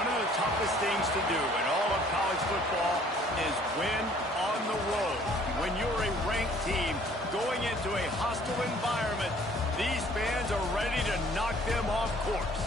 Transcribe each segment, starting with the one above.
One of the toughest things to do in all of college football is win on the road. When you're a ranked team going into a hostile environment, these fans are ready to knock them off course.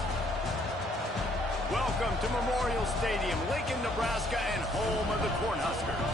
Welcome to Memorial Stadium, Lincoln, Nebraska, and home of the Cornhuskers.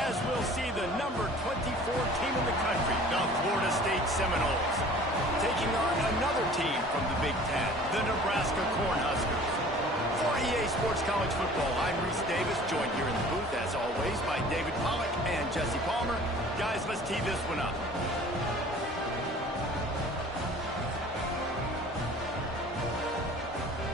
As we'll see the number 24 team in the country, the Florida State Seminoles, taking on another team from the Big Ten, the Nebraska Cornhuskers. For EA Sports College Football, I'm Reese Davis, joined here in the booth, as always, by David Pollack and Jesse Palmer. Guys, let's tee this one up.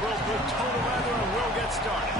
Will put toe to leather and will get started.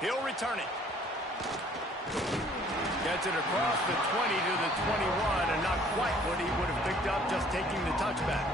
He'll return it. Gets it across the 20 to the 21, and not quite what he would have picked up just taking the touchback.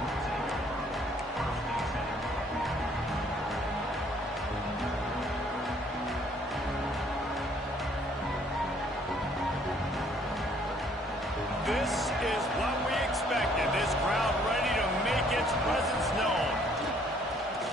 This is what we expected. This crowd ready to make its presence known.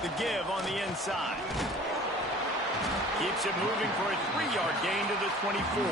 The give on the inside. Keeps it moving for a 3-yard gain to the 24.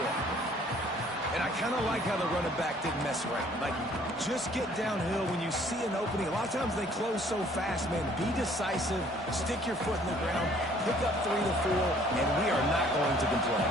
And I kind of like how the running back didn't mess around. Like, just get downhill when you see an opening. A lot of times they close so fast, man. Be decisive, stick your foot in the ground, pick up 3 to 4, and we are not going to complain.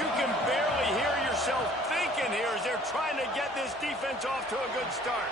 You can barely hear yourself thinking here as they're trying to get this defense off to a good start.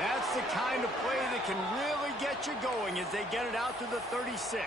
That's the kind of play that can really get you going as they get it out to the 36.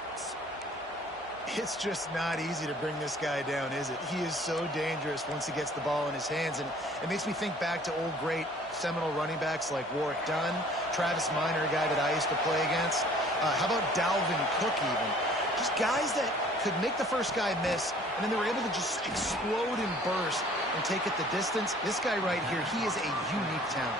It's just not easy to bring this guy down, is it? He is so dangerous once he gets the ball in his hands, and it makes me think back to old great Seminole running backs like Warwick Dunn, Travis Minor, a guy that I used to play against. How about Dalvin Cook even? Just guys that could make the first guy miss, and then they were able to just explode and burst and take it the distance. This guy right here, he is a unique talent.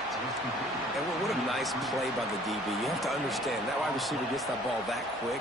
And what a nice play by the DB. You have to understand, that wide receiver gets that ball that quick.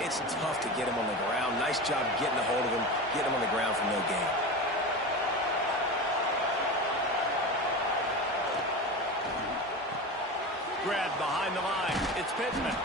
It's tough to get him on the ground. Nice job getting a hold of him, getting him on the ground for no gain. Grab behind the line. It's Pittman.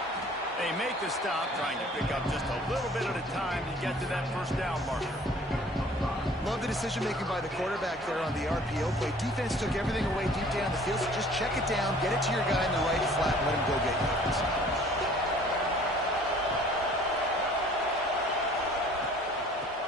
They make the stop, trying to pick up just a little bit at a time to get to that first down marker. Love the decision-making by the quarterback there on the RPO play. Defense took everything away deep down the field, so just check it down, get it to your guy in the right flat, and let him go get yards.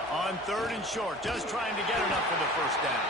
On 3rd and short, just trying to get enough for the first down.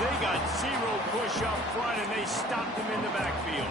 They got 0 push up front, and they stopped him in the backfield.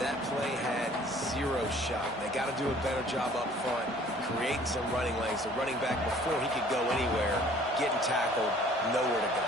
That play had 0 shot. They got to do a better job up front, creating some running lanes. The running back, before he could go anywhere, getting tackled, nowhere to go.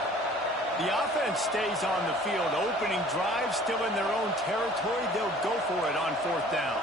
The offense stays on the field. Opening drive, still in their own territory. They'll go for it on 4th down.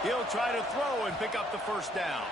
He'll try to throw and pick up the first down.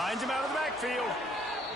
Finds him out of the backfield.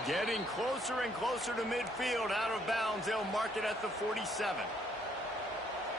Getting closer and closer to midfield. Out of bounds. They'll mark it at the 47.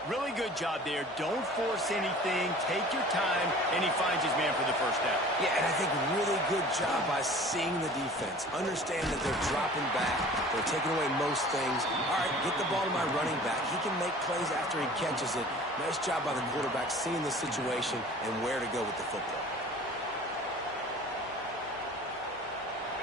Really good job there. Don't force anything. Take your time. And he finds his man for the first down. Yeah, and I think really good job by seeing the defense. Understand that they're dropping back. They're taking away most things. All right, get the ball to my running back. He can make plays after he catches it. Nice job by the quarterback seeing the situation and where to go with the football.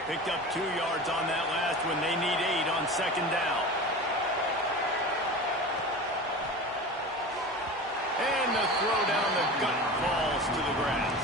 Picked up 2 yards on that last one. They need 8 on 2nd down. And the throw down the gut falls to the grass.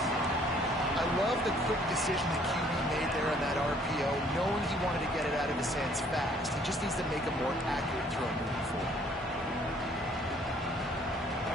I love the quick decision the QB made there on that RPO, knowing he wanted to get it out of his hands fast. He just needs to make a more accurate throw moving forward.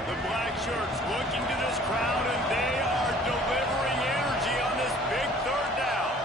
The black shirts looking to this crowd, and they are delivering energy on this big 3rd down.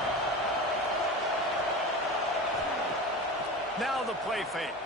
Now the play fake.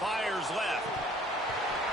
Fires left.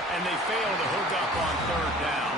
And they fail to hook up on 3rd down.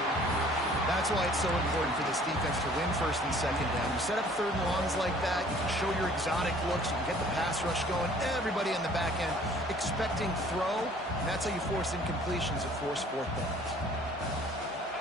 That's why it's so important for this defense to win first and second down. You set up third and longs like that, you can show your exotic looks, you can get the pass rush going, everybody in the back end expecting throw, and that's how you force incompletions and force fourth downs.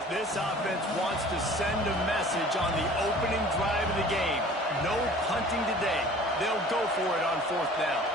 This offense wants to send a message on the opening drive of the game. No punting today. They'll go for it on fourth down.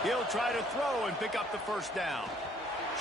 He'll try to throw and pick up the first down.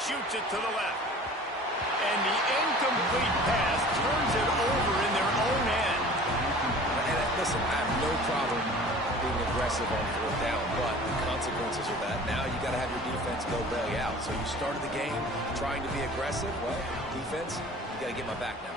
Shoots it to the left. And the incomplete pass turns it over in their own end. And listen, I have no problem being aggressive on fourth down, but the consequences of that, now you got to have your defense go bail you out. So you started the game trying to be aggressive. Well, defense, you got to get my back now.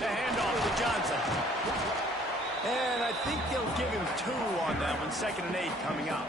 The handoff to Johnson. And I think they'll give him 2 on that one. 2nd and 8 coming up.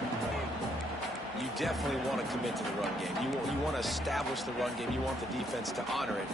You definitely want to commit to the run game. You want to establish the run game. You want the defense to honor it.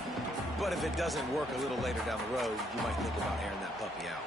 But if it doesn't work a little later down the road, you might think about airing that puppy out.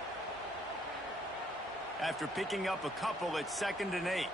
After picking up a couple, it's 2nd and 8.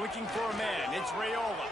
Looking for a man. It's Raiola.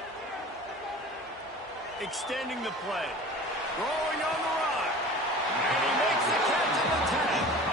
Extending the play. Rolling on the run. And he makes the catch at the 10.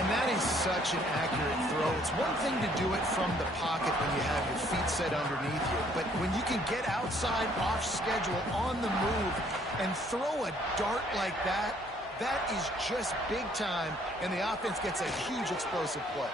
And that is such an accurate throw. It's one thing to do it from the pocket when you have your feet set underneath you, but when you can get outside, off schedule, on the move, and throw a dart like that, that is just big time, and the offense gets a huge explosive play.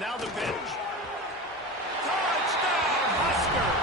Now the pitch. Touchdown, Huskers!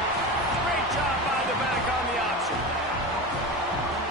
Great job by the back on the option.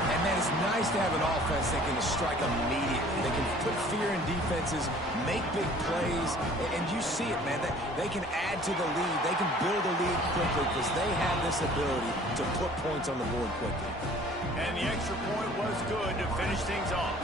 And man, it's nice to have an offense that can strike immediately. They can put fear in defenses, make big plays, and you see it, man. They can add to the lead. They can build a lead quickly because they have this ability to put points on the board quickly. And the extra point was good to finish things off.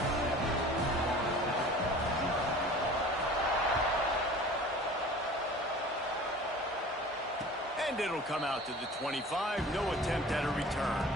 And it'll come out to the 25. No attempt at a return.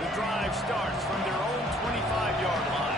The drive starts from their own 25-yard line.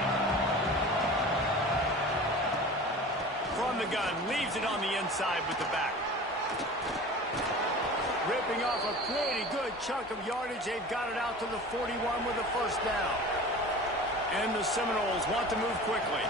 From the gun, leaves it on the inside with the back. Ripping off a pretty good chunk of yardage. They've got it out to the 41 with a first down. And the Seminoles want to move quickly.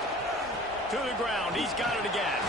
To the ground. He's got it again.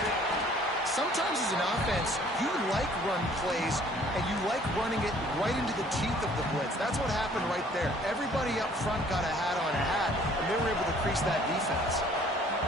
Sometimes as an offense, you like run plays, and you like running it right into the teeth of the blitz. That's what happened right there. Everybody up front got a hat on a hat, and they were able to crease that defense.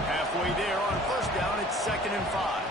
Halfway there on first down, it's 2nd and 5.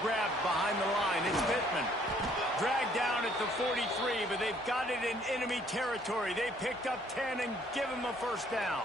Grabbed behind the line, it's Pittman. Dragged down at the 43, but they've got it in enemy territory. They picked up 10 and give him a first down.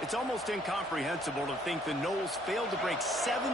It's almost incomprehensible to think the Noles failed to break 17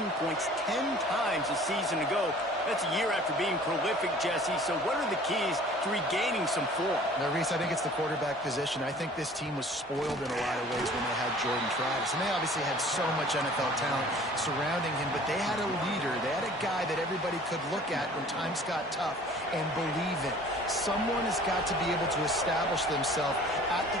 points 10 times a season ago. That's a year after being prolific, Jesse. So what are the keys to regaining some form? Now, Reese, I think it's the quarterback position. I think this team was spoiled in a lot of ways when they had Jordan Travis. And they obviously had so much NFL talent surrounding him, but they had a leader. They had a guy that everybody could look at when times got tough and believe in. Someone has got to be able to establish themselves at the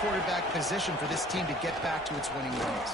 quarterback position for this team to get back to its winning ways.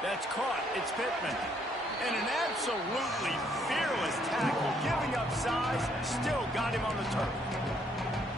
That's caught. It's Pittman. And an absolutely fearless tackle, giving up size, still got him on the turf.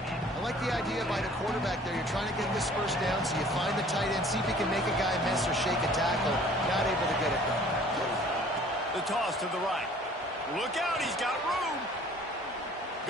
I like the idea by the quarterback there. You're trying to get this first down, so you find the tight end, see if he can make a guy miss or shake a tackle. Not able to get it done. The toss to the right. Look out, he's got room.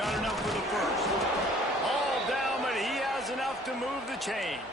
Got enough for the first. All down, but he has enough to move the chains.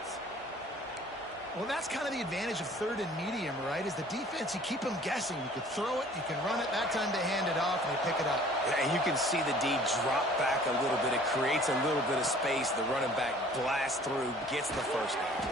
Well, that's kind of the advantage of third and medium, right? Is the defense, you keep them guessing. You can throw it, you can run it. That time they hand it off, and they pick it up. And you can see the D drop back a little bit. It creates a little bit of space. The running back blasts through, gets the first down.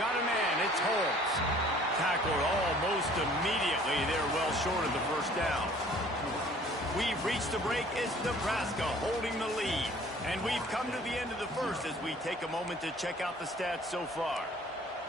Got a man. It's Holmes. Tackled almost immediately. They're well short of the first down. We've reached the break. It's Nebraska holding the lead. And we've come to the end of the first as we take a moment to check out the stats so far.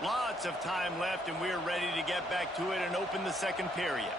Lots of time left, and we're ready to get back to it and open the second period.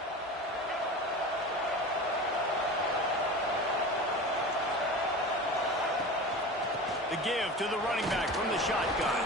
The give to the running back from the shotgun.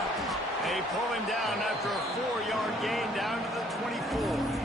They pull him down after a 4-yard gain down to the 24.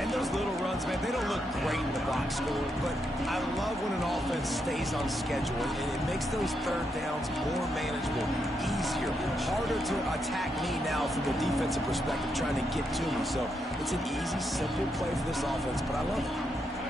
And those little runs, man, they don't look great in the box score, but I love when an offense stays on schedule, and it makes those third downs more manageable, easier, harder to attack me now from the defensive perspective trying to get to me. So it's an easy, simple play for this offense, but I love it.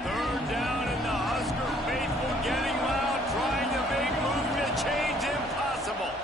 Third down, and the Husker faithful getting loud, trying to make movement change impossible.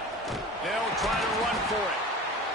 They'll try to run for it.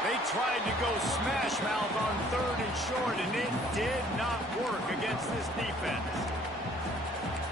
They tried to go smash mouth on 3rd and short, and it did not work against this defense.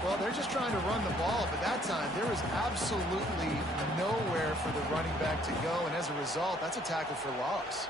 Well, they're just trying to run the ball, but that time there was absolutely nowhere for the running back to go, and as a result, that's a tackle for loss.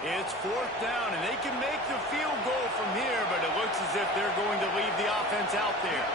It's 4th down, and they can make the field goal from here, but it looks as if they're going to leave the offense out there.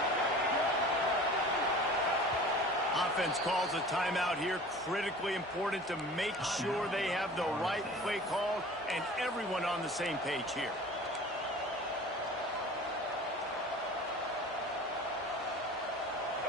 Offense calls a timeout here. Critically important to make sure they have the right play called and everyone on the same page here.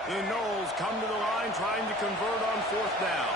The Noles come to the line trying to convert on 4th down.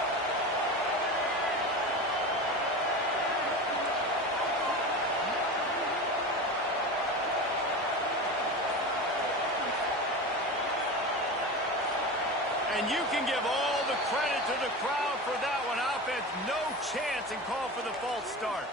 And you can give all the credit to the crowd for that one. Offense, no chance, and call for the false start.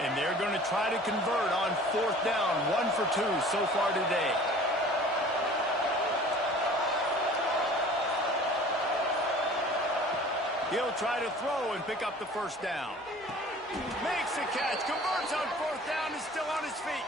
And they're going to try to convert on 4th down. 1 for 2 so far today. He'll try to throw and pick up the 1st down. Makes the catch, converts on 4th down, and still on his feet.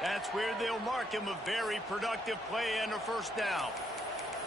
That's where they'll mark him a very productive play and a 1st down.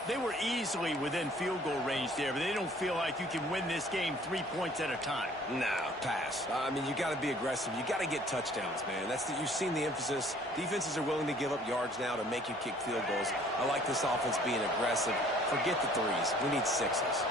They were easily within field goal range there, but they don't feel like you can win this game 3 points at a time. No, pass. I mean, you got to be aggressive. You got to get touchdowns, man. You've seen the emphasis. Defenses are willing to give up yards now to make you kick field goals. I like this offense being aggressive. Forget the 3s. We need 6s.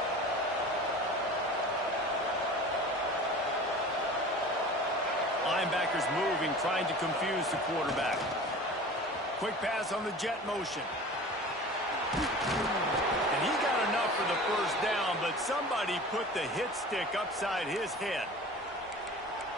Linebackers moving, trying to confuse the quarterback. Quick pass on the jet motion. And he got enough for the 1st down, but somebody put the hit stick upside his head.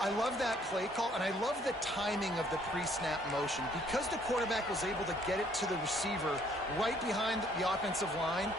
I love that play call, and I love the timing of the pre-snap motion. Because the quarterback was able to get it to the receiver right behind the offensive line,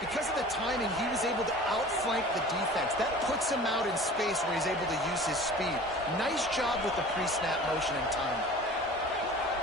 because of the timing, he was able to outflank the defense. That puts him out in space where he's able to use his speed. Nice job with the pre-snap motion and timing.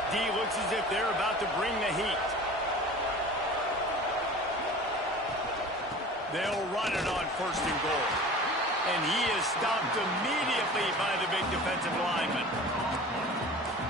D looks as if they're about to bring the heat. They'll run it on 1st and goal. And he is stopped immediately by the big defensive lineman.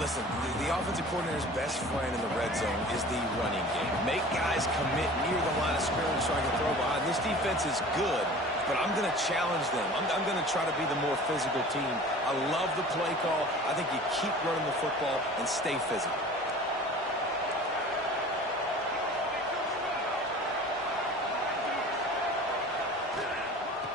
Listen, the offensive coordinator's best friend in the red zone is the running game. Make guys commit near the line of scrimmage so I can throw behind. This defense is good, but I'm going to challenge them. I'm going to try to be the more physical team. I love the play call. I think you keep running the football and stay physical.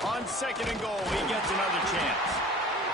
On 2nd and goal, he gets another chance.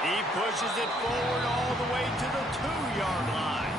He pushes it forward all the way to the 2-yard line.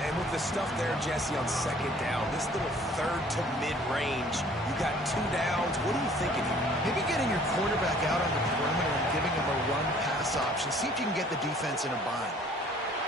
And with the stuff there, Jesse, on 2nd down, this little 3rd to mid-range, you got 2 downs. What are you thinking here? Maybe getting your quarterback out on the perimeter and giving him a run-pass option. See if you can get the defense in a bind.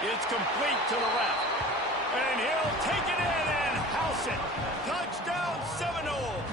It's complete to the left. And he'll take it in and house it. Touchdown, Seminoles.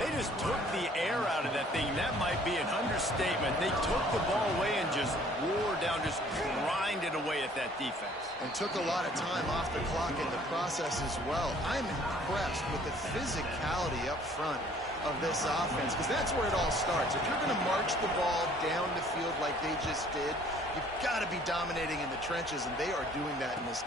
They just took the air out of that thing. That might be an understatement. They took the ball away and just wore down, just grinded away at that defense. And took a lot of time off the clock in the process as well. I'm impressed with the physicality up front of this offense, because that's where it all starts. If you're going to march the ball down the field like they just did, you've got to be dominating in the trenches, and they are doing that in this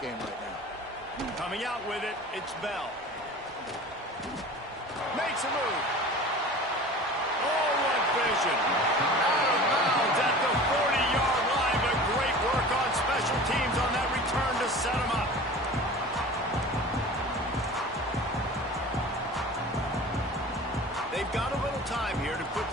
game right now. Coming out with it, it's Bell. Makes a move. Oh, what vision. Out of bounds at the 40-yard line, but great work on special teams on that return to set him up. They've got a little time here to put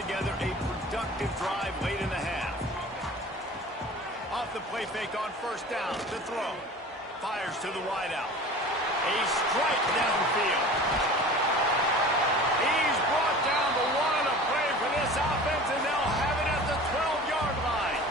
play fake on first down. The throw. Fires to the wideout. A strike downfield. He's brought down the one on a play for this offense, and they'll have it at the 12-yard line.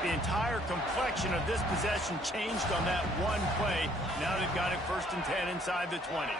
The entire complexion of this possession changed on that one play. Now they've got it 1st and 10 inside the 20.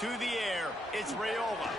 To the air, it's Raiola.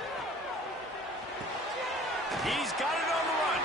He's got it on the run.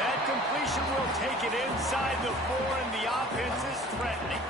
That completion will take it inside the 4, and the offense is threatening.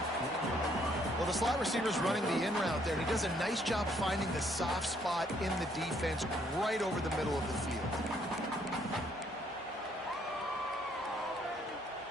Well, the slot receiver's running the in route there, and he does a nice job finding the soft spot in the defense right over the middle of the field.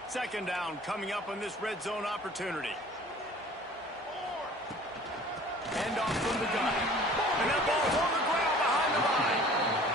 2nd down coming up on this red zone opportunity. Hand off from the gun. And that ball's on the ground behind the line.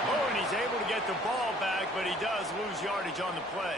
Oh, and he's able to get the ball back, but he does lose yardage on the play.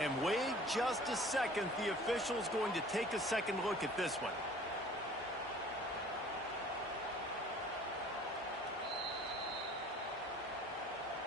And wait just a second. The official's going to take a second look at this one.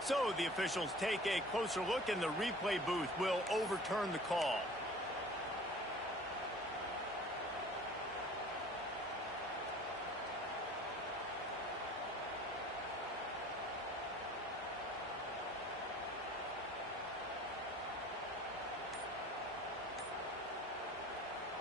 So the officials take a closer look, and the replay booth will overturn the call.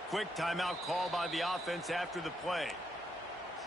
Quick timeout call by the offense after the play.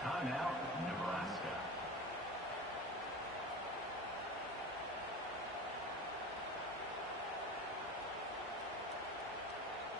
Timeout, Nebraska.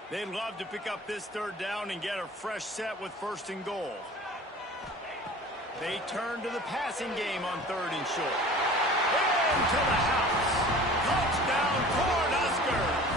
They'd love to pick up this 3rd down and get a fresh set with 1st and goal. They turn to the passing game on 3rd and short. Into the house. Touchdown, Cornhuskers.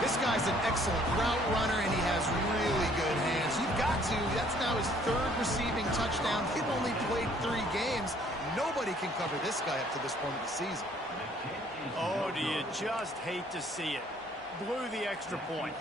This guy's an excellent route runner, and he has really good hands. You've got to. That's now his 3rd receiving touchdown. He's only played 3 games. Nobody can cover this guy up to this point of the season. Oh, do you just hate to see it? Blew the extra point.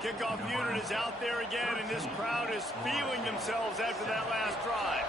Kickoff unit is out there again, and this crowd is feeling themselves after that last drive.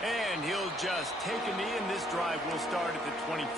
And he'll just take a knee, and this drive will start at the 25.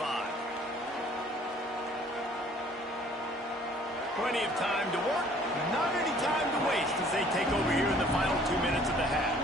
Plenty of time to work, not any time to waste as they take over here in the final 2 minutes of the half.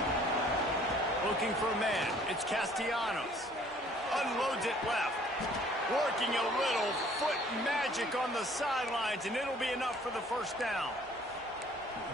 Looking for a man, it's Castellanos. Unloads it left. Working a little foot magic on the sidelines, and it'll be enough for the 1st down.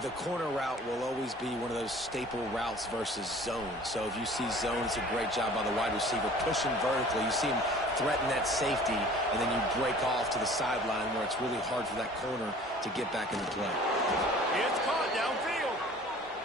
The corner route will always be one of those staple routes versus zone. So if you see zone, it's a great job by the wide receiver pushing vertically. You see him threaten that safety, and then you break off to the sideline where it's really hard for that corner to get back into play. It's caught downfield.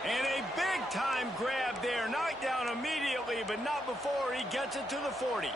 And a big-time grab there. Knocked down immediately, but not before he gets it to the 40.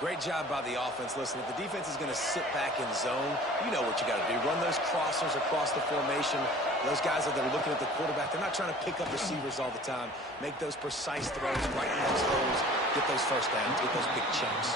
Great job by the offense. Listen, if the defense is going to sit back in zone, you know what you got to do. Run those crossers across the formation. Those guys that are looking at the quarterback, they're not trying to pick up receivers all the time. Make those precise throws right in those holes. Get those 1st downs. Get those big chunks.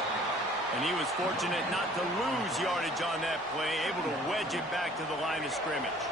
And he was fortunate not to lose yardage on that play, able to wedge it back to the line of scrimmage.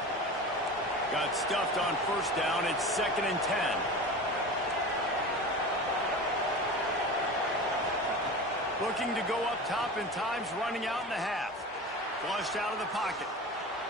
Got stuffed on 1st down. It's 2nd and 10. Looking to go up top, and time's running out in the half. Flushed out of the pocket.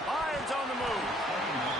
Irons on the move.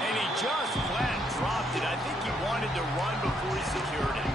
And he just flat dropped it. I think he wanted to run before he secured it.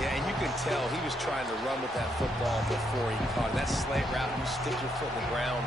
Yeah, and you can tell he was trying to run with that football before he caught it. That slant route, you stick your foot in the ground,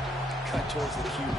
cut towards the QB.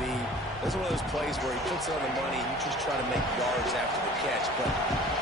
That's one of those plays where he puts it on the money and you just try to make yards after the catch, but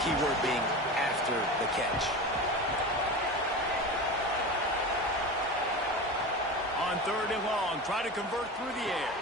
keyword being after the catch. On 3rd and long, try to convert through the air.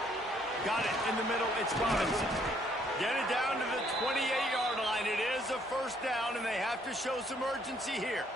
Got it in the middle, it's Robinson. Get it down to the 28-yard line. It is a 1st down, and they have to show some urgency here.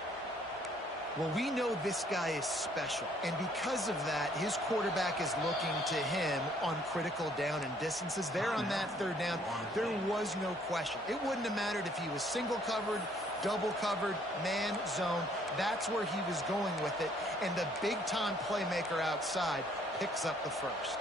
Well, we know this guy is special, and because of that, his quarterback is looking to him on critical down and distances. There on that 3rd down, there was no question. It wouldn't have mattered if he was single covered, double covered, man, zone. That's where he was going with it, and the big-time playmaker outside picks up the 1st.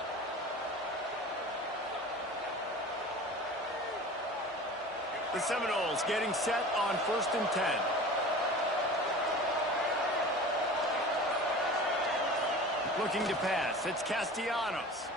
The Seminoles getting set on 1st and 10. Looking to pass. It's Castellanos.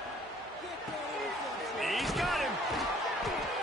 He's got him.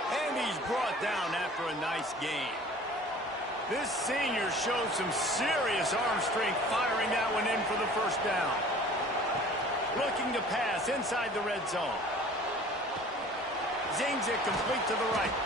And he's brought down after a nice gain. This senior showed some serious arm strength firing that one in for the first down. Looking to pass inside the red zone. Zings it complete to the right.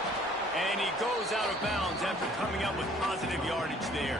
And he goes out of bounds after coming up with positive yardage there.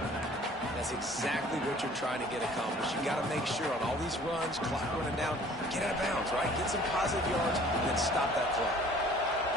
That's exactly what you're trying to get accomplished. You got to make sure on all these runs, clock running down, get out of bounds, right? Get some positive yards and then stop that clock.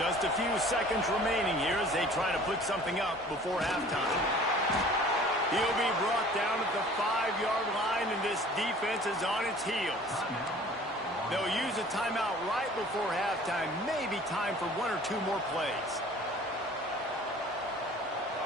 Just a few seconds remaining here as they try to put something up before halftime. He'll be brought down at the 5-yard line, and this defense is on its heels. They'll use a timeout right before halftime. Maybe time for 1 or 2 more plays.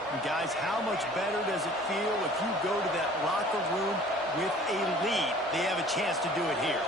And guys, how much better does it feel if you go to that locker room with a lead? They have a chance to do it here.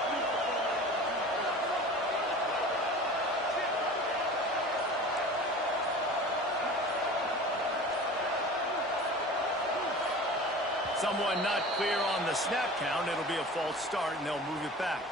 Someone not clear on the snap count. It'll be a false start, and they'll move it back.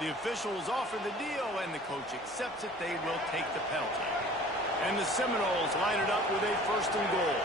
The officials offer the deal, and the coach accepts it. They will take the penalty. And the Seminoles line it up with a 1st and goal.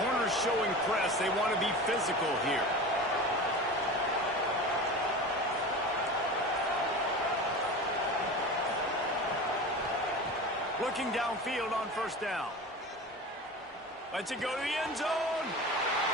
Corners showing press. They want to be physical here. Looking downfield on 1st down. Lets it go to the end zone.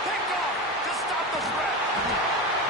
Pick off to stop the threat.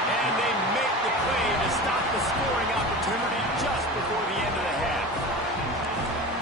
And they make the play to stop the scoring opportunity just before the end of the half.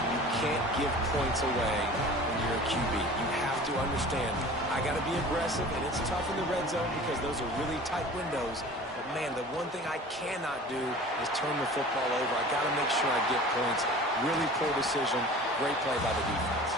You can't give points away when you're a QB. You have to understand, I got to be aggressive, and it's tough in the red zone because those are really tight windows. But, man, the one thing I cannot do is turn the football over. I got to make sure I get points. Really poor decision. Great play by the defense.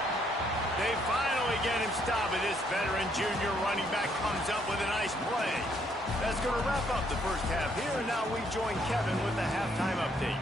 They finally get him stopped, and this veteran junior running back comes up with a nice play. That's going to wrap up the first half here, and now we join Kevin with the halftime update.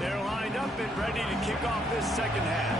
They're lined up and ready to kick off this second half.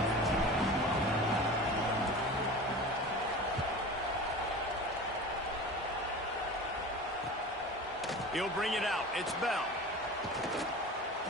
He'll bring it out. It's Bell.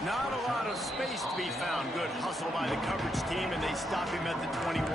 Not a lot of space to be found. Good hustle by the coverage team, and they stop him at the 21.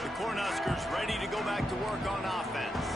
The Cornhuskers ready to go back to work on offense.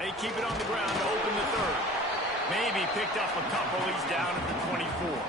They keep it on the ground to open the 3rd. Maybe picked up a couple. He's down at the 24.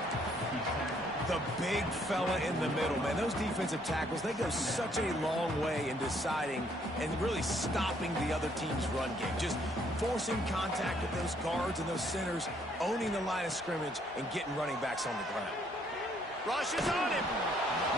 The big fella in the middle, man. Those defensive tackles, they go such a long way in deciding and really stopping the other team's run game. Just forcing contact with those guards and those centers, owning the line of scrimmage, and getting running backs on the ground. Rush is on him.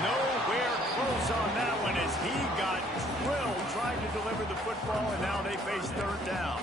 Nowhere close on that one as he got drilled trying to deliver the football, and now they face 3rd down.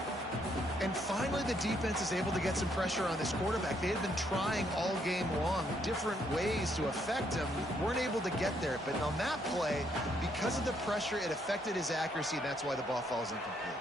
And finally, the defense is able to get some pressure on this quarterback. They had been trying all game long different ways to affect him. Weren't able to get there. But on that play, because of the pressure, it affected his accuracy, and that's why the ball falls incomplete.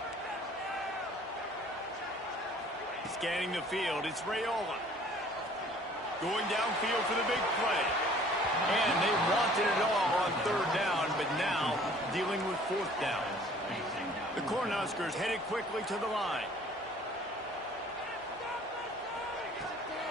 Scanning the field, it's Raiola. Going downfield for the big play. And they wanted it all on 3rd down, but now dealing with 4th down. The Cornhuskers headed quickly to the line.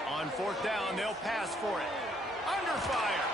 On 4th down, they'll pass for it. Under fire.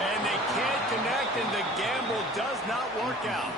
And they can't connect, and the gamble does not work out.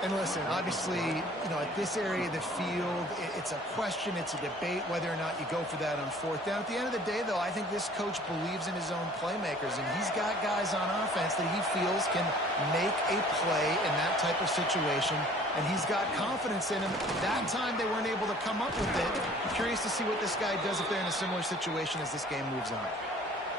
And listen, obviously, you know, at this area of the field, it's a question, it's a debate whether or not you go for that on 4th down. At the end of the day, though, I think this coach believes in his own playmakers, and he's got guys on offense that he feels can make a play in that type of situation, and he's got confidence in him. That time, they weren't able to come up with it. I'm curious to see what this guy does if they're in a similar situation as this game moves on.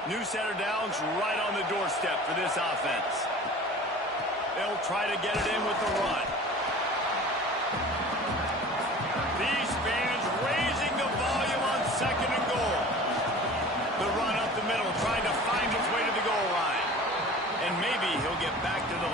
New center downs right on the doorstep for this offense. They'll try to get it in with the run. These fans raising the volume on 2nd and goal. The run up the middle, trying to find its way to the goal line. And maybe he'll get back to the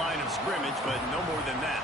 yardage, but no more than that.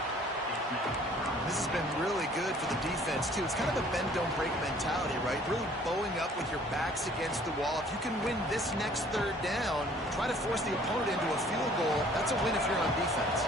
This has been really good for the defense, too. It's kind of a bend-don't-break mentality, right? Really bowing up with your backs against the wall. If you can win this next third down, try to force the opponent into a field goal. That's a win if you're on defense.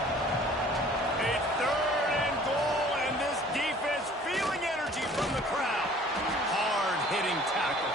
A third and goal, and this defense feeling energy from the crowd. Hard-hitting tackle.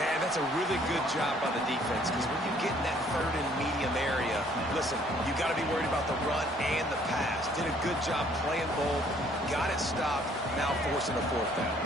Man, that's a really good job by the defense, because when you get in that third and medium area, listen, you got to be worried about the run and the pass. Did a good job playing both, got it stopped, now forcing a fourth down.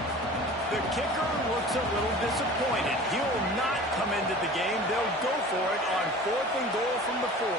The kicker looks a little disappointed. He will not come into the game. They'll go for it on 4th and goal from the 4.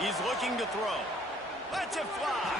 He's looking to throw. Lets it fly.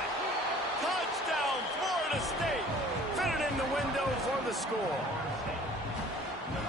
Touchdown, Florida State. Fit it in the window for the score.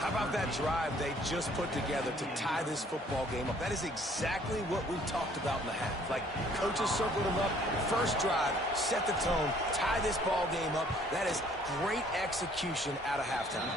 How about that drive they just put together to tie this football game up? That is exactly what we talked about in the half. Like, coaches circled them up. First drive, set the tone, tie this ball game up. That is great execution out of halftime.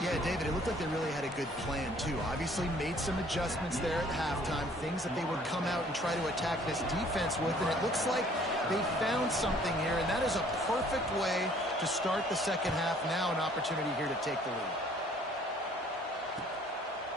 Yeah, David, it looked like they really had a good plan, too. Obviously made some adjustments there at halftime, things that they would come out and try to attack this defense with, and it looks like they found something here, and that is a perfect way to start the second half. Now an opportunity here to take the lead.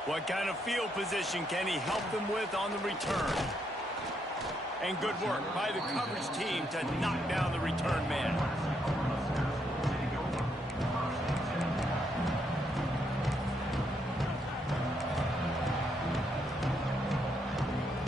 What kind of field position can he help them with on the return? And good work by the coverage team to knock down the return man.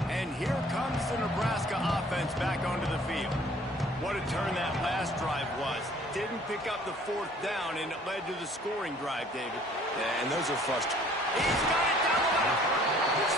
And here comes the Nebraska offense back onto the field. What a turn that last drive was. Didn't pick up the 4th down, and it led to the scoring drive, David. Yeah, and those are frustrating. He's got it down the left.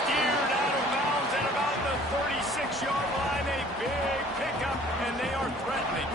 Steered out of bounds at about the 36-yard line. A big pickup, and they are threatening.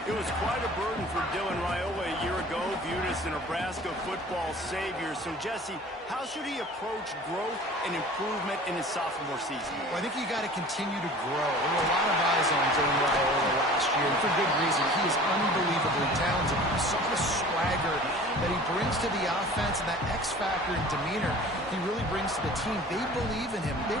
It was quite a burden for Dylan Raiola a year ago, viewed as the Nebraska football savior. So, Jesse, how should he approach growth and improvement in his sophomore season? Well, I think you got to continue to grow. There were a lot of eyes on Dylan Raiola last year, and for good reason. He is unbelievably talented. You saw the swagger that he brings to the offense and that X factor and demeanor he really brings to the team. They believe in him. They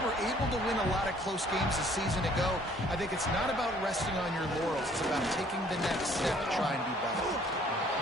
were able to win a lot of close games a season ago. I think it's not about resting on your laurels. It's about taking the next step to try and be better.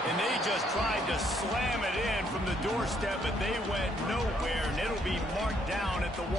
And they just tried to slam it in from the doorstep, but they went nowhere, and it'll be marked down at the 1.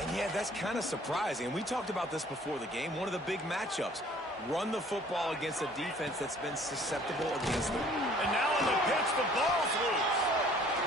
And yeah, that's kind of surprising. And we talked about this before the game. One of the big matchups. Run the football against a defense that's been susceptible against them. And now on the pitch, the ball's loose.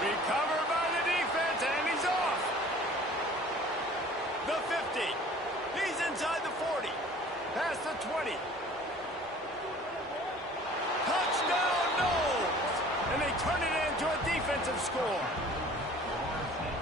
Recovered by the defense, and he's off. The 50. He's inside the 40. Past the 20. Touchdown, no! And they turn it into a defensive score.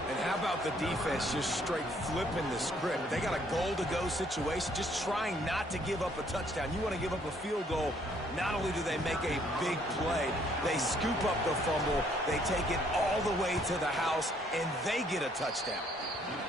And how about the defense just straight flipping the script? They got a goal-to-go situation, just trying not to give up a touchdown. You want to give up a field goal, not only do they make a big play, they scoop up the fumble, they take it all the way to the house, and they get a touchdown.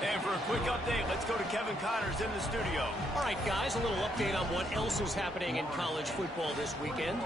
And for a quick update, let's go to Kevin Connors in the studio. All right, guys, a little update on what else is happening in college football this weekend.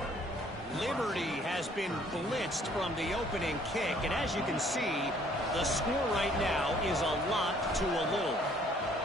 Liberty has been blitzed from the opening kick, and as you can see, the score right now is a lot to a little.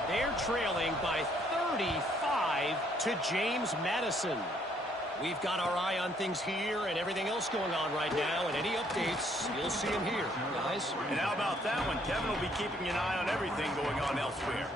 They're trailing by 35 to James Madison. We've got our eye on things here and everything else going on right now, and any updates, you'll see them here, guys. And how about that one? Kevin will be keeping an eye on everything going on elsewhere.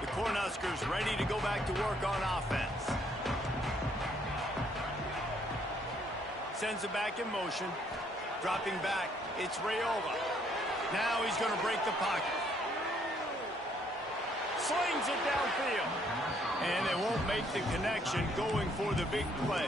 The Cornhuskers ready to go back to work on offense. Sends it back in motion. Dropping back, it's Raiola. Now he's going to break the pocket. Slings it downfield. And they won't make the connection going for the big play.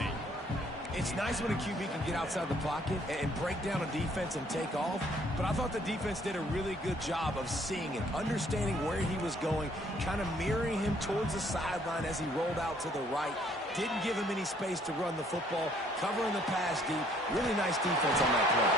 It's nice when a QB can get outside the pocket and break down a defense and take off, but I thought the defense did a really good job of seeing it, understanding where he was going, kind of mirroring him towards the sideline as he rolled out to the right. Didn't give him any space to run the football, covering the pass deep. Really nice defense on that play.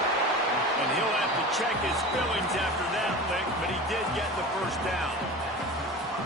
And he'll have to check his feelings after that lick, but he did get the first down.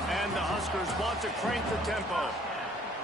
And the Huskers want to crank the tempo.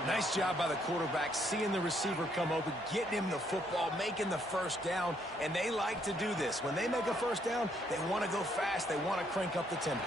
Nice job by the quarterback, seeing the receiver come open, getting him the football, making the first down, and they like to do this. When they make a first down, they want to go fast. They want to crank up the tempo.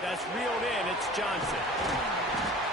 That's reeled in. It's Johnson.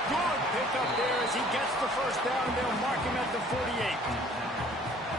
Good pickup there as he gets the first down. They'll mark him at the 48.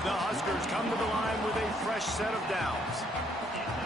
The Huskers come to the line with a fresh set of downs.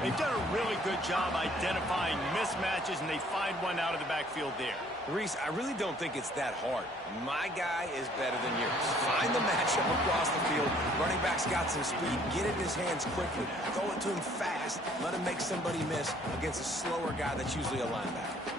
They've done a really good job identifying mismatches, and they find one out of the backfield there. Reese, I really don't think it's that hard. My guy is better than yours. Find the matchup across the field. Running back's got some speed. Get it in his hands quickly. Throw it to him fast. Let him make somebody miss against a slower guy that's usually a linebacker.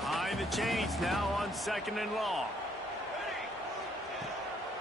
Behind the chains now on 2nd and long.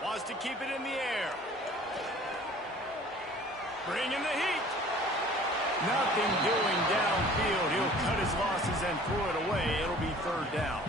Wants to keep it in the air. Bringing the heat. Nothing doing downfield. He'll cut his losses and throw it away. It'll be 3rd down.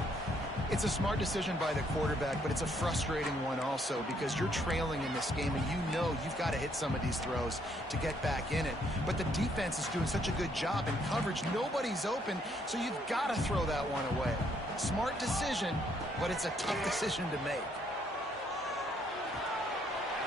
It's a smart decision by the quarterback, but it's a frustrating one also because you're trailing in this game and you know you've got to hit some of these throws to get back in it. But the defense is doing such a good job in coverage. Nobody's open, so you've got to throw that one away. Smart decision, but it's a tough decision to make.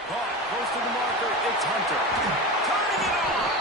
Caught close to the marker. It's Hunter. Turning it on.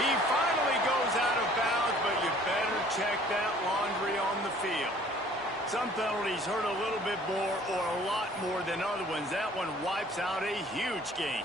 He finally goes out of bounds, but you better check that laundry on the field. Some penalties hurt a little bit more or a lot more than other ones. That one wipes out a huge game.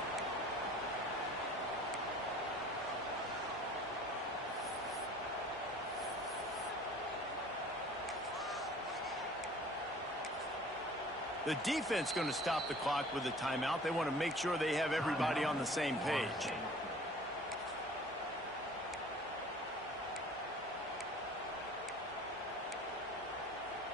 The defense going to stop the clock with a timeout. They want to make sure they have everybody on the same page.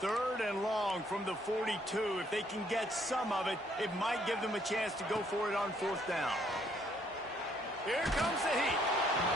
Third and long from the 42. If they can get some of it, it might give them a chance to go for it on 4th down. Here comes the heat.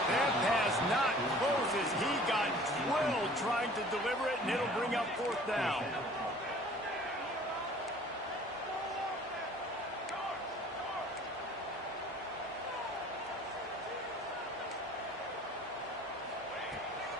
That pass not close as he got drilled trying to deliver it, and it'll bring up 4th down.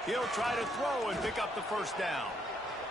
He'll try to throw and pick up the first down.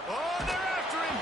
Oh, they're after him.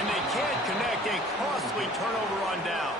And they can't connect. A costly turnover on downs.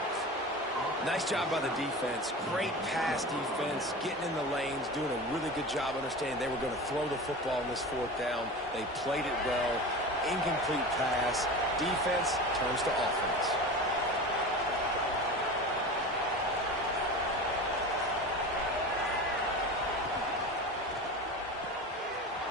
Nice job by the defense. Great pass defense, getting in the lanes, doing a really good job understanding they were going to throw the football in this 4th down. They played it well. Incomplete pass. Defense turns to offense.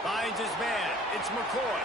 Finds his man. It's McCoy.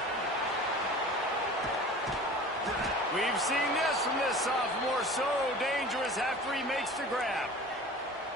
We've seen this from this sophomore, so dangerous after he makes the grab.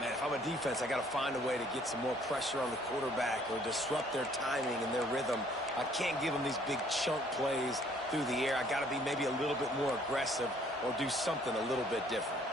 Man, if I'm a defense, I got to find a way to get some more pressure on the quarterback or disrupt their timing and their rhythm. I can't give them these big chunk plays through the air. I got to be maybe a little bit more aggressive or do something a little bit different.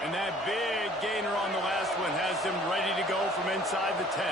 And that big gainer on the last one has them ready to go from inside the 10.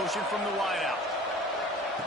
Motion from the wideout.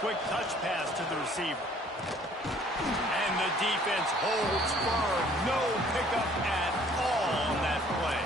Quick touch pass to the receiver. And the defense holds firm. No pickup at all on that play.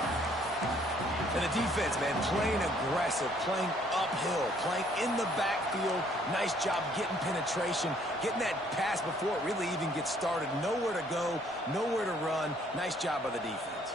And the defense, man, playing aggressive, playing uphill, playing in the backfield. Nice job getting penetration, getting that pass before it really even gets started. Nowhere to go, nowhere to run. Nice job by the defense.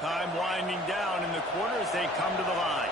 Time winding down in the quarter as they come to the line.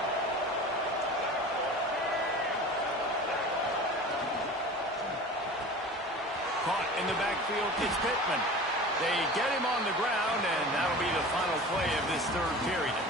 Caught in the backfield, it's Pittman. They get him on the ground, and that'll be the final play of this 3rd period.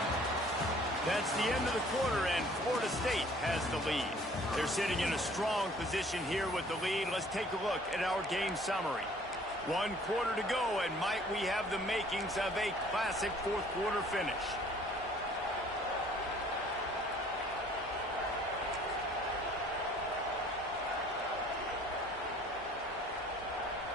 That's the end of the quarter, and Florida State has the lead. They're sitting in a strong position here with the lead. Let's take a look at our game summary. 1 quarter to go, and might we have the makings of a classic 4th quarter finish.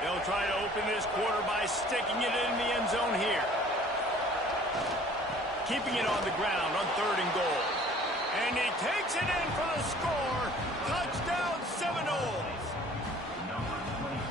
They'll try to open this quarter by sticking it in the end zone here. Keeping it on the ground on 3rd and goal. And he takes it in for the score. Touchdown Seminoles.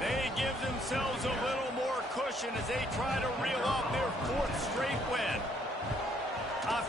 They give themselves a little more cushion as they try to reel off their 4th straight win.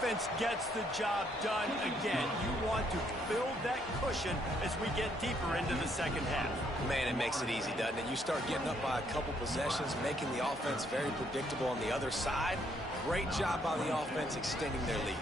defense gets the job done again. You want to build that cushion as we get deeper into the second half. Man, it makes it easy, doesn't it? You start getting up by a couple possessions, making the offense very predictable on the other side. Great job by the offense extending their lead.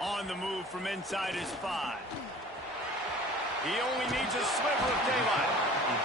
On the move from inside his 5. He only needs a sliver of daylight.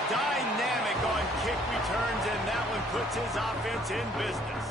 Dynamic on kick returns, and that one puts his offense in business.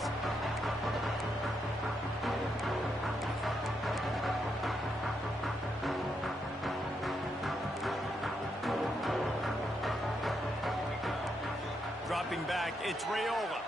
Dropping back, it's Raiola.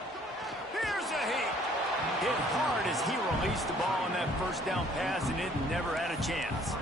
Here's a heat. Hit hard as he released the ball on that first down pass, and it never had a chance.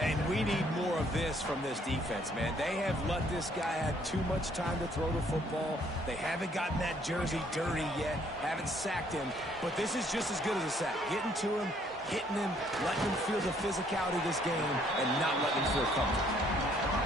And we need more of this from this defense, man. They have let this guy have too much time to throw the football. They haven't gotten that jersey dirty yet, haven't sacked him. But this is just as good as a sack. Getting to him, hitting him, letting him feel the physicality of this game, and not letting him feel comfortable.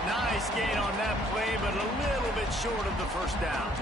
Nice gain on that play, but a little bit short of the first down.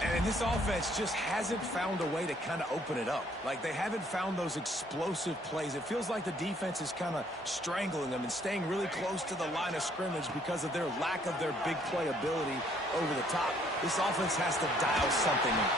And this offense just hasn't found a way to kind of open it up. Like, they haven't found those explosive plays. It feels like the defense is kind of strangling them and staying really close to the line of scrimmage because of their lack of their big play ability over the top. This offense has to dial something in.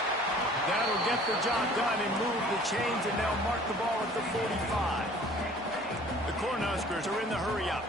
That'll get the job done and move the chains, and they'll mark the ball at the 45. The Cornhuskers are in the hurry-up.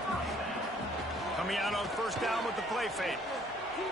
Coming out on first down with the play fake.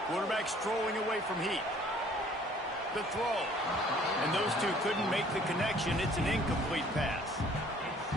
Quarterback strolling away from heat. The throw. And those two couldn't make the connection. It's an incomplete pass.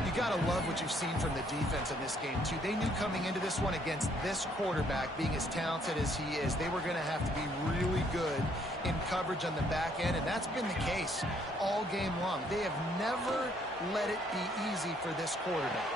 You got to love what you've seen from the defense in this game, too. They knew coming into this one against this quarterback, being as talented as he is, they were going to have to be really good in coverage on the back end, and that's been the case all game long. They have never let it be easy for this quarterback.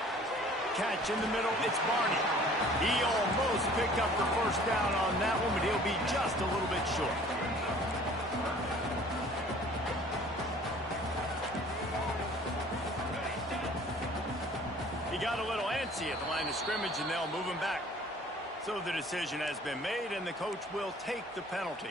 Catch in the middle, it's Barney. He almost picked up the first down on that one, but he'll be just a little bit short. He got a little antsy at the line of scrimmage, and they'll move him back. So the decision has been made, and the coach will take the penalty.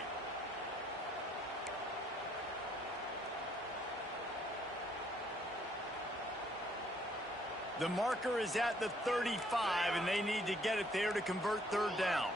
The marker is at the 35, and they need to get it there to convert third down.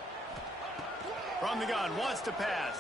From the gun, wants to pass.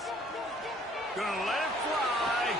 Gonna let it fly.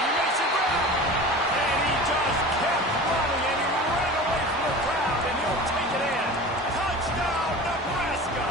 He makes it grab. And he just kept running, and he ran away from the crowd, and he'll take it in. Touchdown, Nebraska!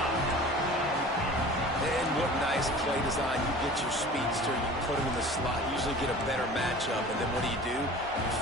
And what nice play design. You get your speedster, you put him in the slot, you usually get a better matchup, and then what do? You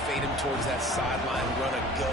fade him towards that sideline, run and go.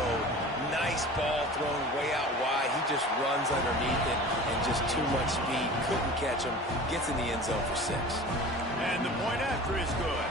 Nice ball thrown way out wide. He just runs underneath it, and just too much speed. Couldn't catch him. Gets in the end zone for 6. And the point after is good.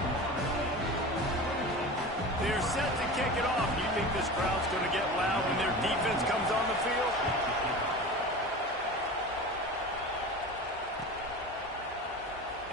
They're set to kick it off. Do you think this crowd's going to get loud when their defense comes on the field?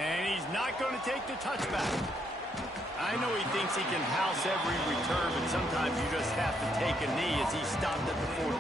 And he's not going to take the touchback. I know he thinks he can house every return, but sometimes you just have to take a knee as he stopped at the 14.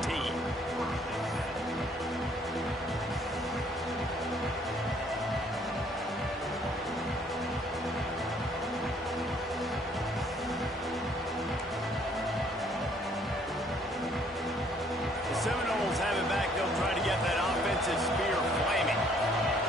The Seminoles have it back. They'll try to get that offensive spear flaming.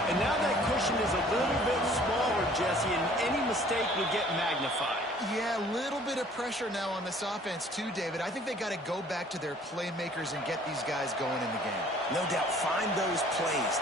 And now that cushion is a little bit smaller, Jesse, and any mistake would get magnified. Yeah, a little bit of pressure now on this offense too, David. I think they got to go back to their playmakers and get these guys going in the game. No doubt. Find those plays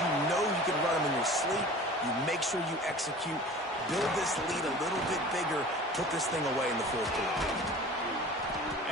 you know you can run them in your sleep. You make sure you execute. Build this lead a little bit bigger. Put this thing away in the fourth quarter.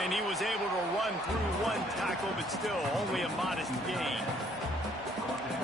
And he was able to run through one tackle, but still only a modest gain.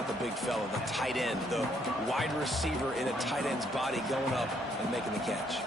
The big fella, the tight end, the wide receiver in a tight end's body going up and making the catch.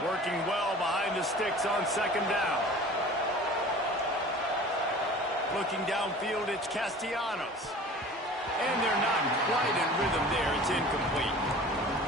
Working well behind the sticks on second down. Looking downfield, it's Castellanos. And they're not quite in rhythm there. It's incomplete.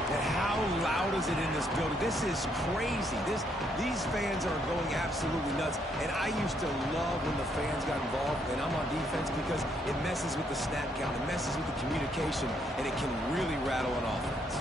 And how loud is it in this building? This is crazy. These fans are going absolutely nuts. And I used to love when the fans got involved, and I'm on defense, because it messes with the snap count, it messes with the communication, and it can really rattle an offense.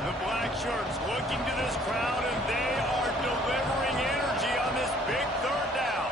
The black shirts looking to this crowd, and they are delivering energy on this big third down.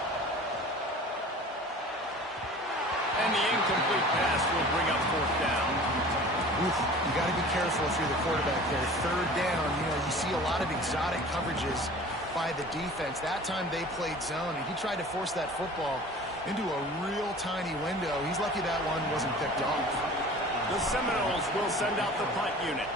And the incomplete pass will bring up fourth down. Oof, you got to be careful if you're the quarterback there. Third down, you see a lot of exotic coverages by the defense. That time they played zone, and he tried to force that football into a real tiny window. He's lucky that one wasn't picked off. The Seminoles will send out the punt unit.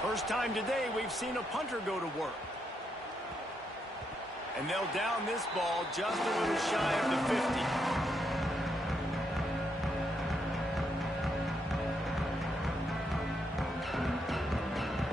First time today we've seen a punter go to work. And they'll down this ball just a little shy of the 50.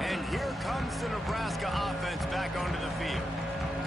And here comes the Nebraska offense back onto the field.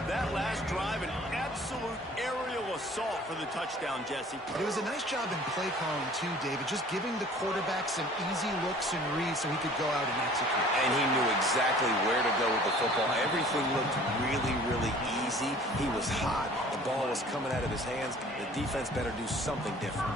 That last drive, an absolute aerial assault for the touchdown, Jesse. It was a nice job in play calling too, David, just giving the quarterback some easy looks and reads so he could go out and execute. And he knew exactly where to go with the football. Everything looked really, really easy. He was hot. The ball was coming out of his hands. The defense better do something different.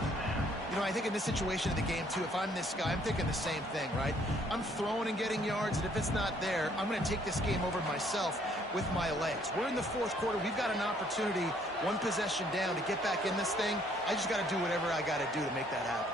I think in this situation of the game, too, if I'm this guy, I'm thinking the same thing, right? I'm throwing and getting yards, and if it's not there, I'm going to take this game over myself with my legs. We're in the fourth quarter. We've got an opportunity, one possession down, to get back in this thing. I just got to do whatever I got to do to make that happen.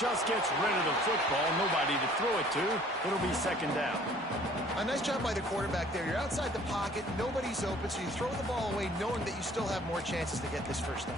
Just gets rid of the football, nobody to throw it to. It'll be second down. A nice job by the quarterback there. You're outside the pocket, nobody's open, so you throw the ball away knowing that you still have more chances to get this first down.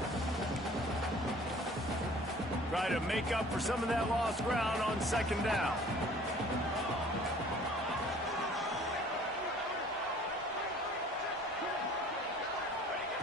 Try to make up for some of that lost ground on second down.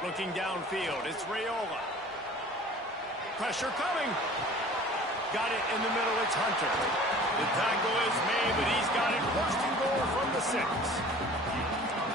Looking downfield, it's Raiola. Pressure coming. Got it in the middle, it's Hunter. The tackle is made, but he's got it first and goal from the 6.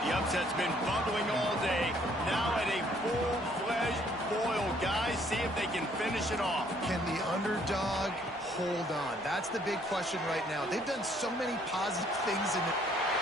The upset's been bubbling all day. Now at a full-fledged boil. Guys, see if they can finish it off. Can the underdog hold on? That's the big question right now. They've done so many positive things in the...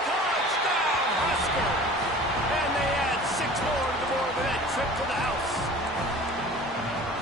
Touchdown, Huskers! And they add 6 more to the board with that trip to the house.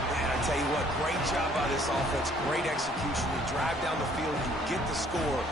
Man, I tell you what, great job by this offense. Great execution. You drive down the field, you get the score.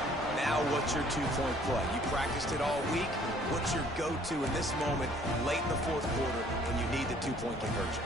Now what's your two-point play? You practiced it all week. What's your go-to in this moment, late in the fourth quarter, when you need the two-point conversion?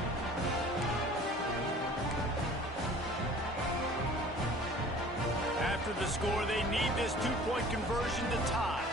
After the score, they need this two-point conversion to tie.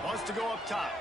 Wants to go up top.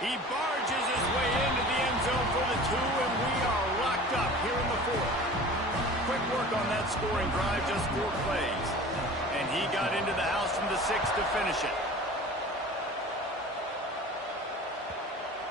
He barges his way into the end zone for the 2, and we are locked up here in the 4th. Quick work on that scoring drive, just 4 plays. And he got into the house from the 6 to finish it.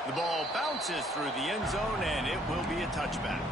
The ball bounces through the end zone, and it will be a touchback.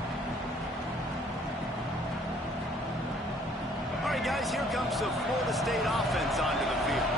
All right, guys, here comes the Florida State offense onto the field.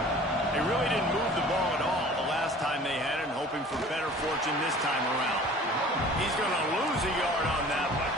They really didn't move the ball at all the last time they had it, hoping for better fortune this time around. He's going to lose a yard on that one.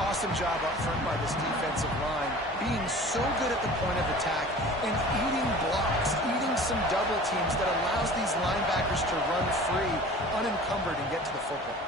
Awesome job up front by this defensive line, being so good at the point of attack and eating blocks, eating some double teams that allows these linebackers to run free, unencumbered, and get to the football.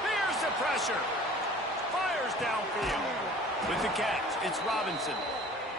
Here's the pressure. Fires downfield. With the catch, it's Robinson.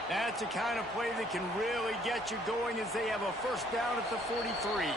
That's a kind of play that can really get you going as they have a first down at the 43.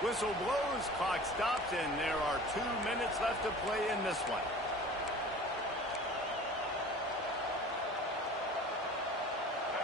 Whistle blows, clock stops, and there are 2 minutes left to play in this one.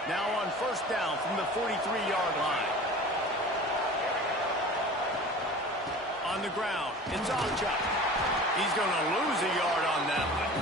Now on first down from the 43-yard line. On the ground, it's Ochuk. He's going to lose a yard on that one.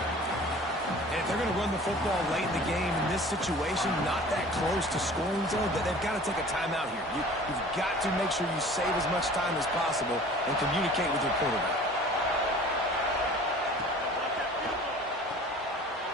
And if they're going to run the football late in the game in this situation, not that close to scoring zone, they've got to take a timeout here. You've got to make sure you save as much time as possible and communicate with your quarterback.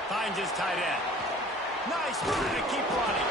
Finds his tight end. Nice move to keep running.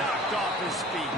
Knocked off his feet.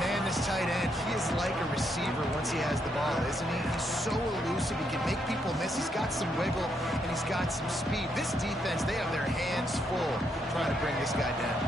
Man, this tight end, he is like a receiver once he has the ball, isn't he? He's so elusive. He can make people this. He's got some wiggle, and he's got some speed. This defense, they have their hands full trying to bring this guy down.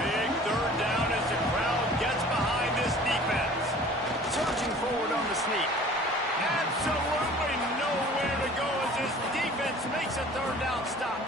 Big third down as the crowd gets behind this defense. Surging forward on the sneak. Absolutely nowhere to go as this defense makes a third down stop.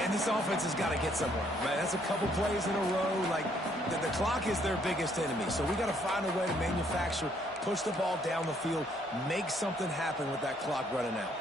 And this offense has got to get somewhere, man. That's a couple plays in a row. Like, the clock is their biggest enemy. So we got to find a way to manufacture, push the ball down the field, make something happen with that clock running out.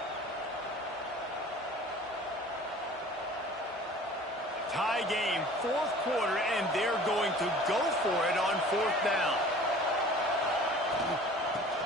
Tie game, fourth quarter, and they're going to go for it on fourth down.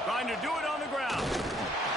Trying to do it on the ground.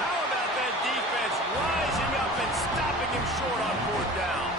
How about that defense rising up and stopping him short on fourth down?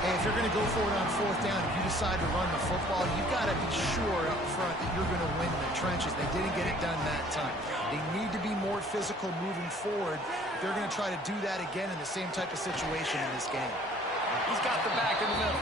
Hey, if you're going to go for it on fourth down, if you decide to run the football, you've got to be sure up front that you're going to win in the trenches. They didn't get it done that time. They need to be more physical moving forward. They're going to try to do that again in the same type of situation in this game. He's got the back in the middle.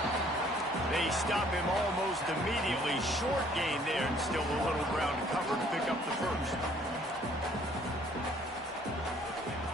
They stop him almost immediately. Short gain there, and still a little ground to cover to pick up the first.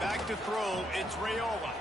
Back to throw, it's Raiola.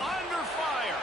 Under fire.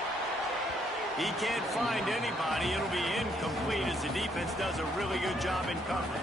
He can't find anybody. It'll be incomplete as the defense does a really good job in coverage.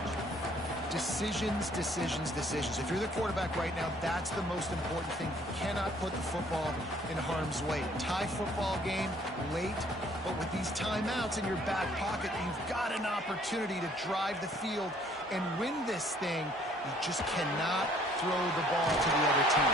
Decisions, decisions, decisions. If you're the quarterback right now, that's the most important thing. You cannot put the football in harm's way. Tie football game late, but with these timeouts in your back pocket, you've got an opportunity to drive the field and win this thing. You just cannot throw the ball to the other team.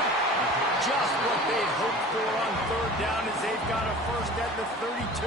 Just what they'd hoped for on third down as they've got a first at the 32.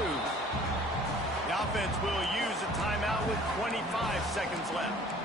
The offense will use a timeout with 25 seconds left.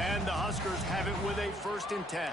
And the Huskers have it with a 1st and 10.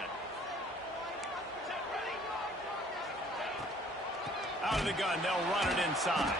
Out of the gun, they'll run it inside.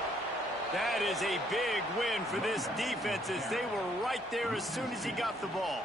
That is a big win for this defense as they were right there as soon as he got the ball.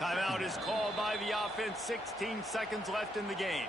Timeout is called by the offense. 16 seconds left in the game.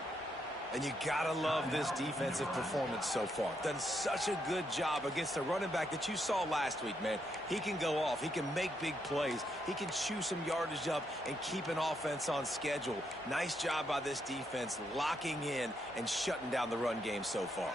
And you gotta love this defensive performance so far. Done such a good job against the running back that you saw last week, man. He can go off. He can make big plays. He can chew some yardage up and keep an offense on schedule. Nice job by this defense locking in and shutting down the run game so far.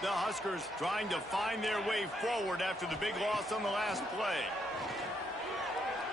The Huskers trying to find their way forward after the big loss on the last play.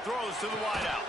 Throws to the wideout.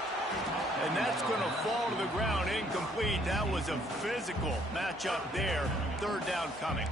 And that's going to fall to the ground incomplete. That was a physical matchup there. Third down coming.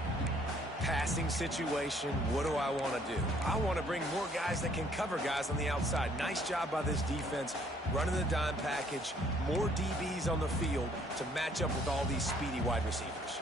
Passing situation, what do I want to do? I want to bring more guys that can cover guys on the outside. Nice job by this defense, running the dime package, more DBs on the field to match up with all these speedy wide receivers.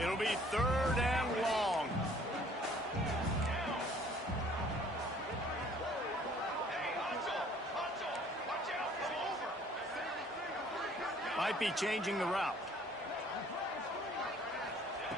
It'll be third and long. Might be changing the route.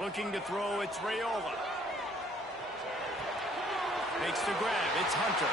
Looking to throw, it's Raiola. Makes the grab, it's Hunter.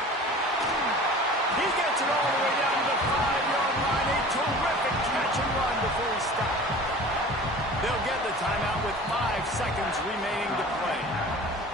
He gets it all the way down to the 5-yard line. A terrific catch and run before he stopped. They'll get the timeout with 5 seconds remaining to play.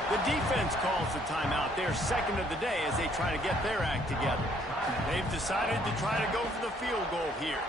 The defense calls the timeout, their second of the day, as they try to get their act together. They've decided to try to go for the field goal here.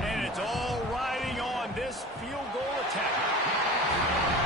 And it's all riding on this field goal attack.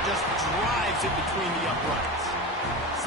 Just drives it between the uprights.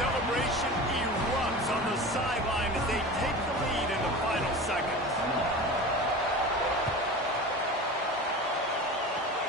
Celebration erupts on the sideline as they take the lead in the final seconds.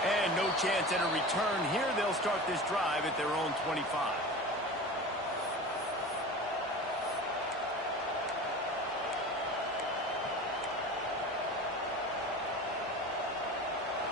And no chance at a return here. They'll start this drive at their own 25.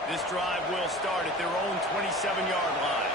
This drive will start at their own 27-yard line.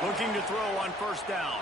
Looking to throw on first down.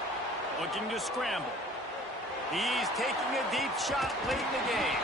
Looking to scramble. He's taking a deep shot late in the game.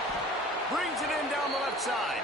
Brings it in down the left side.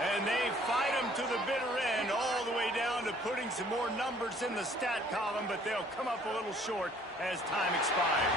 And they fight him to the bitter end, all the way down to putting some more numbers in the stat column, but they'll come up a little short as time expires.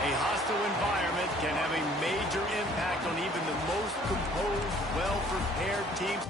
A hostile environment can have a major impact on even the most composed, well-prepared teams.